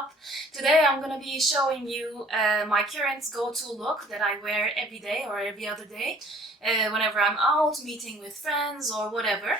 up. Today I'm gonna be showing you my current go-to look that I wear every day or every other day whenever I'm out meeting with friends or whatever.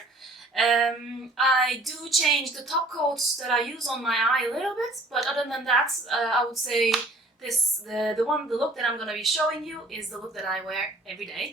I do change the top coats that I use on my eye a little bit, but other than that, I would say the look that I'm gonna be showing you is the look that I wear every day.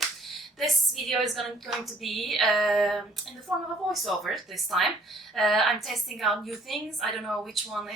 This video is going to be in the form of a voiceover this time. I'm testing out new things. I don't know which one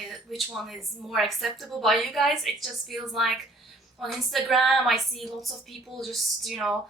is more acceptable by you guys. It just feels like on Instagram I see lots of people just, you know,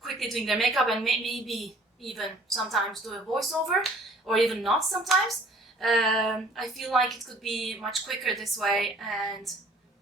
quickly doing their makeup and maybe even sometimes do a voiceover, or even not sometimes. I feel like it could be much quicker this way, and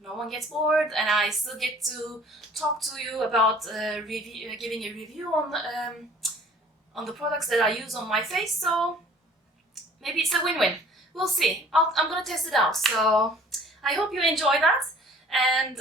no one gets bored, and I still get to talk to you about giving a review on the products that I use on my face. So maybe it's a win-win. We'll see. I'm gonna test it out. So I hope you enjoy that. And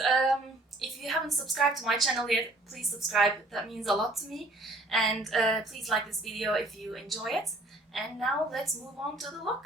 if you haven't subscribed to my channel yet, please subscribe. That means a lot to me. And please like this video if you enjoy it. And now let's move on to the look.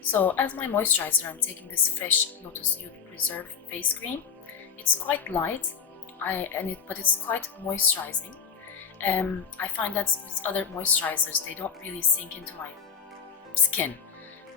So as my moisturizer, I'm taking this fresh Lotus Youth Preserve face cream. It's quite light, but it's quite moisturizing. I find that with other moisturizers, they don't really sink into my skin,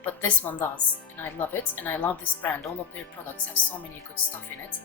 but this one does, and I love it. And I love this brand. All of their products have so many good stuff in it.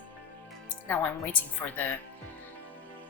Now I'm waiting for the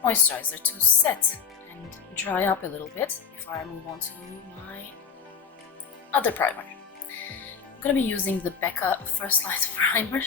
moisturizer to set and dry up a little bit before I move on to my other primer. I'm gonna be using the Becca First Light Primer.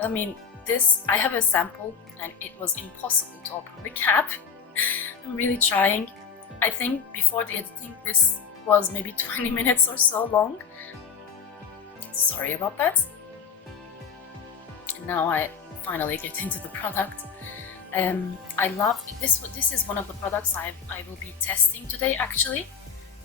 I mean, I have a sample and it was impossible to open the cap. I'm really trying. I think before the editing this was maybe 20 minutes or so long. Sorry about that. And now I finally get into the product. I love this. This is one of the products I will be testing today actually,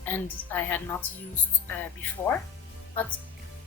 and I had not used before. But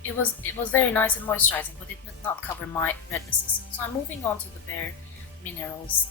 it was very nice and moisturizing, but it did not cover my rednesses. So I'm moving on to the Bare Minerals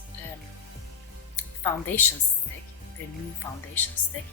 foundation stick, their new foundation stick.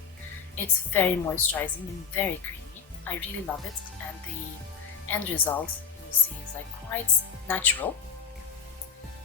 It's very moisturizing and very creamy. I really love it, and the end result you'll see is like quite natural.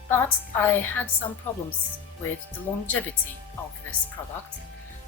But I had some problems with the longevity of this product.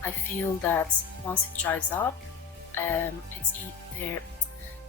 I feel that once it dries up,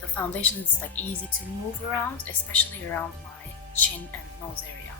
the foundation is like easy to move around, especially around my chin and nose area.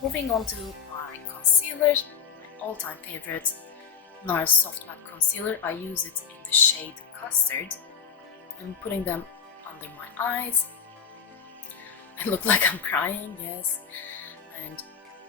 Moving on to my concealer, my all-time favorite Nars Soft Matte Concealer. I use it in the shade Custard. I'm putting them under my eyes. I look like I'm crying, yes. And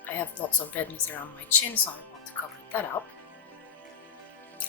I have lots of redness around my chin, so I want to cover that up.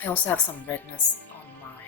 I also have some redness on my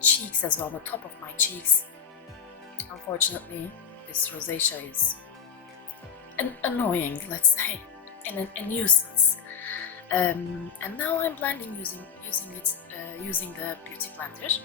cheeks as well, the top of my cheeks. Unfortunately, this rosacea is annoying, let's say, and a nuisance. And now I'm blending using the beauty blender.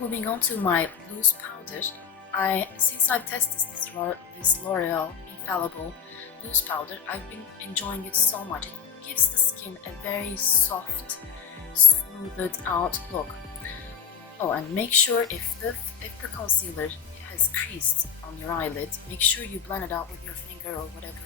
Moving on to my loose powder. Since I've tested this Loreal Infallible loose powder, I've been enjoying it so much. It gives the skin a very soft, smoothed out look. Oh, and make sure if the concealer has creased on your eyelid, make sure you blend it out with your finger or whatever,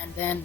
and then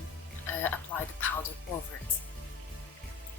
apply the powder over it.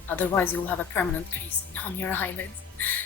Otherwise you'll have a permanent crease on your eyelid,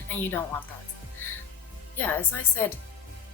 and you don't want that. Yeah, as I said,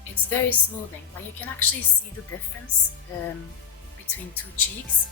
it's very smoothing. Like, you can actually see the difference between two cheeks.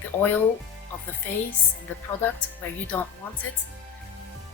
The oil of the face and the product where you don't want it,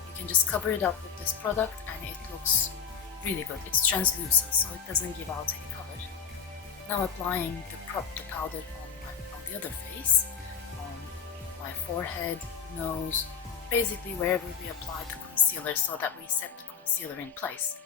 you can just cover it up with this product and it looks really good. It's translucent, so it doesn't give out any color. Now applying the powder on the other face, on my forehead, nose, basically wherever we apply the concealer, so that we set the concealer in place.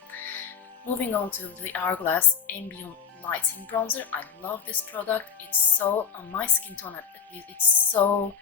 Moving on to the Hourglass Ambient Lighting Bronzer. I love this product. It's so, on my skin tone at least, it's so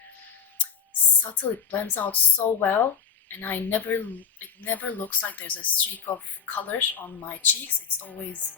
subtle. It blends out so well, and it never looks like there's a streak of color on my cheeks. It's always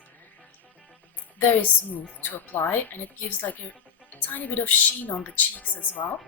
very smooth to apply, and it gives like a tiny bit of sheen on the cheeks as well.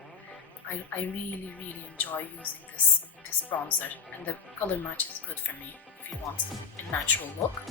I really enjoy using this this bronzer, and the color match is good for me if you want a natural look.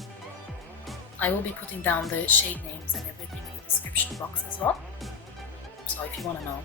I will be putting down the shade names and everything in the description box as well. So if you want to know,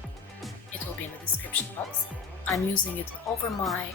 it will be in the description box. I'm using it over my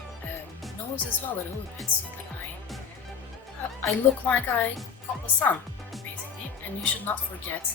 nose as well a little bit, so that I look like I got the sun, basically. And you should not forget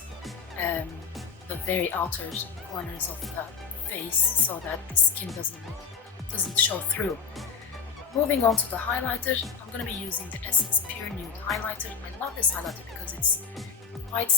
the very outer corners of the face, so that the skin doesn't show through. Moving on to the highlighter, I'm going to be using the Essence Pure Nude highlighter. I love this highlighter because it's quite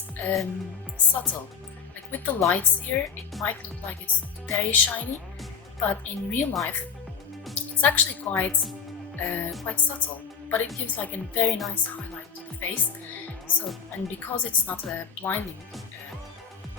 subtle. Like with the lights here, it might look like it's very shiny, but in real life, it's actually quite subtle. But it gives like a very nice highlight to the face. So, and because it's not a blinding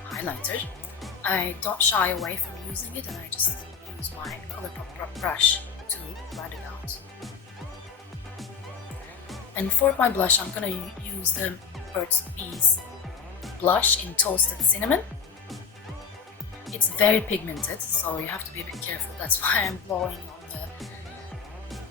highlighter, I don't shy away from using it, and I just use my Colourpop brush to blend it out. And for my blush, I'm gonna use the Burt's Bees blush in Toasted Cinnamon. It's very pigmented, so you have to be a bit careful. That's why I'm blowing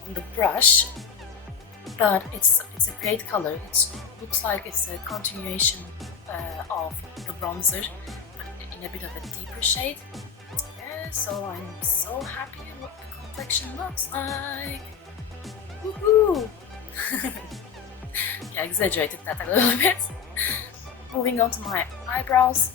on the brush. But it's a great color. It looks like it's a continuation of the bronzer, but in a bit of a deeper shade. Yeah, so I'm so happy with what the complexion looks like. Woohoo! Yeah, I exaggerated that a little bit. Moving on to my eyebrows,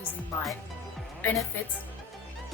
using my Benefit,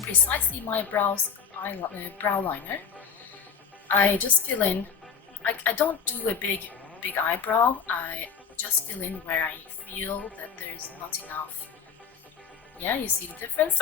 precisely my brow liner. I just fill in. I don't do a big eyebrow. I just fill in where I feel that there's not enough. Yeah, you see the difference?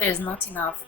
There's not enough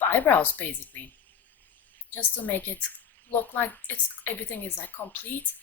eyebrows, basically, just to make it look like everything is like complete,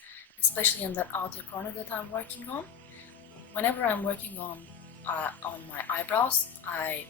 especially in that outer corner that I'm working on. Whenever I'm working on my eyebrows, I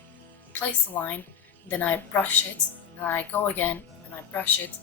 place the line, then I brush it, then I go again, then I brush it.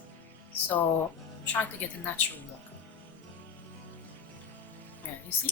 So I'm trying to get a natural look. Yeah, you see?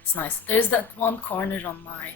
It's nice. There's that one corner on my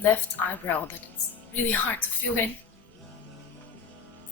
left eyebrow that it's really hard to fill in.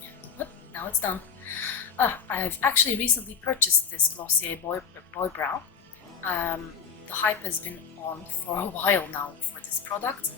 Yeah, but now it's done. I've actually recently purchased this Glossier boy brow. The hype has been on for a while now for this product,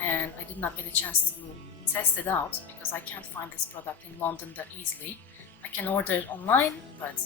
and I did not get a chance to test it out because I can't find this product in London that easily. I can order it online, but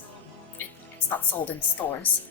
it's not sold in stores.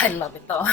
I love it though.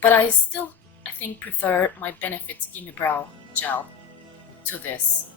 But I still, I think, prefer my Benefit Gimme Brow Gel to this.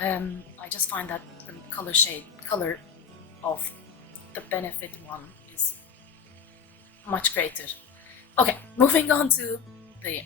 I just find that the color of the Benefit one is much greater. Okay, moving on to the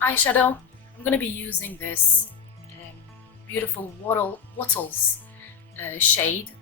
eyeshadow. I'm going to be using this beautiful Wattles shade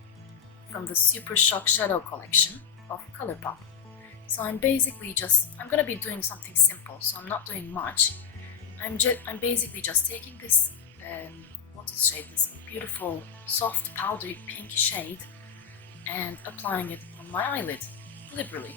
from the Super Shock Shadow collection of Colourpop. So I'm basically I'm going to be doing something simple, so I'm not doing much. I'm basically just taking this Wattles shade, this beautiful soft powdery pink shade, and applying it on my eyelid liberally.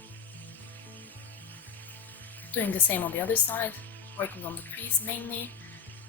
Doing the same on the other side, working on the crease mainly,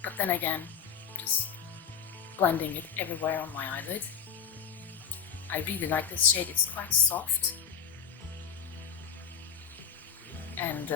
but then again just blending it everywhere on my eyelid. I really like this shade, it's quite soft, and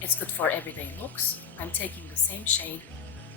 it's good for everyday looks. I'm taking the same shade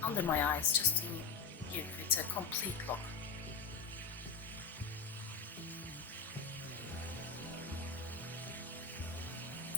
under my eyes just to give it a complete look.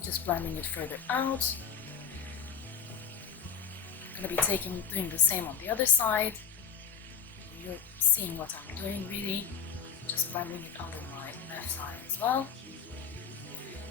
Just blending it further out. I'm going to be doing the same on the other side. You're seeing what I'm doing really. Just blending it under my left side as well.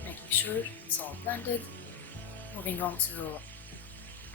Making sure it's all blended. Moving on to,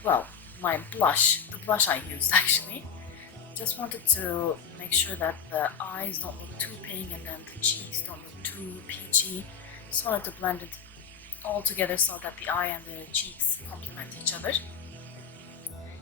well, my blush. The blush I used actually. Just wanted to make sure that the eyes don't look too pink and then the cheeks don't look too peachy. Just wanted to blend it all together so that the eye and the cheeks complement each other.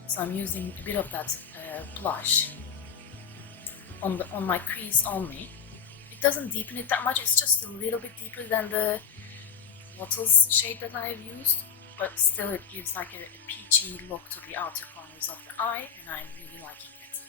So I'm using a bit of that blush on my crease only. It doesn't deepen it that much, it's just a little bit deeper than the Wattles shade that I have used. but still it gives like a peachy look to the outer corners of the eye, and I'm really liking it.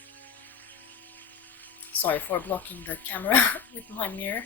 Sorry for blocking the camera with my mirror.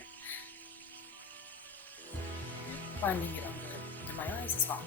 Blending it under my eyes as well.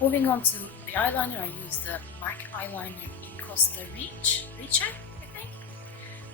Moving on to the eyeliner, I use the MAC eyeliner in Costa Riche, I think.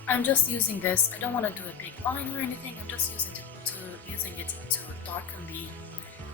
I'm just using this. I don't want to do a big line or anything. I'm just using it to darken the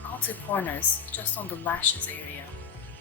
outer corners, just on the lashes area,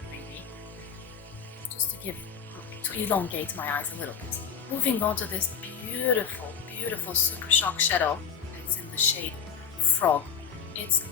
really, just to elongate my eyes a little bit. Moving on to this beautiful Super Shock shadow. It's in the shade Frog. It's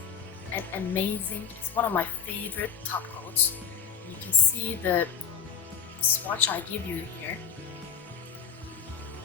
it's one of my favorite top coats. You can see the swatch I give you here.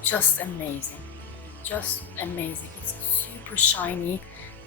Just amazing, It's super shiny,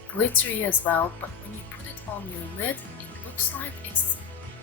glittery as well, but when you put it on your lid, it looks like it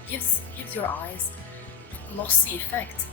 gives your eyes a glossy effect.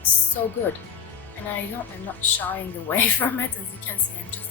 It's so good, and I'm not shying away from it. As you can see, I'm just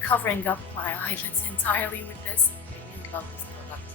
covering up my eyelids entirely with this. I really love this product.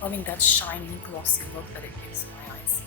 Loving that shiny, glossy look that it gives my eyes.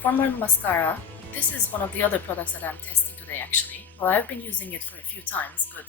For my mascara, this is one of the other products that I'm testing today actually. Well, I've been using it for a few times, but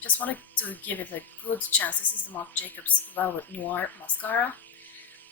just wanted to give it a good chance. This is the Marc Jacobs Velvet Noir Mascara.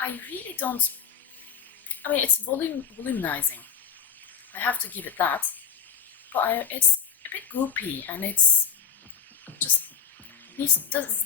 I really don't... I mean, it's volumizing. I have to give it that. But it's a bit goopy, and it's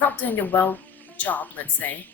not doing a well job, let's say,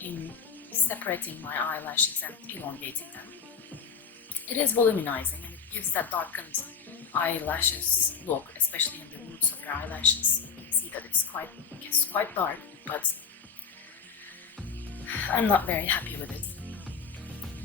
in separating my eyelashes and elongating them. It is volumizing, and it gives that darkened eyelashes look, especially in the roots of your eyelashes. You can see that it's quite dark, but I'm not very happy with it.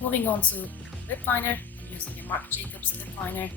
Moving on to lip liner, I'm using a Marc Jacobs lip liner.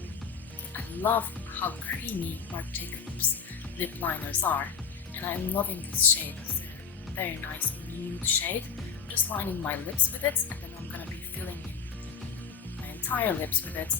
I love how creamy Marc Jacobs lip liners are, and I'm loving this shade. It's a very nice nude shade. I'm just lining my lips with it, and then I'm gonna be filling in my entire lips with it.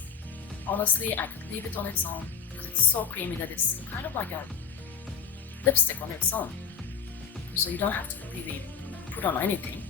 Honestly, I could leave it on its own because it's so creamy that it's kind of like a lipstick on its own. So you don't have to really put on anything.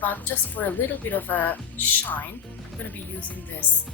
But just for a little bit of a shine, I'm going to be using this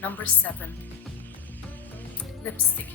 number 7 lipstick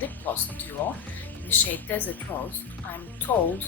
lip gloss duo in the shade Desert Rose. I'm told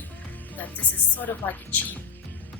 that this is sort of like a cheap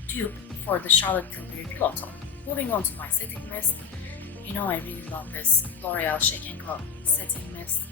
dupe for the Charlotte Tilbury Pillow Tone. Moving on to my setting mist. You know, I really love this L'Oreal Shake and Glow setting mist.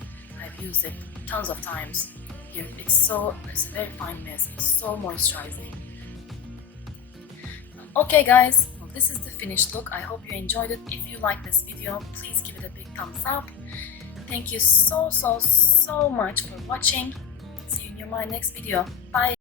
I've used it tons of times. It's a very fine mist. It's so moisturizing. Okay guys, well, this is the finished look. I hope you enjoyed it. If you like this video, please give it a big thumbs up. Thank you so much for watching. See you in my next video. Bye!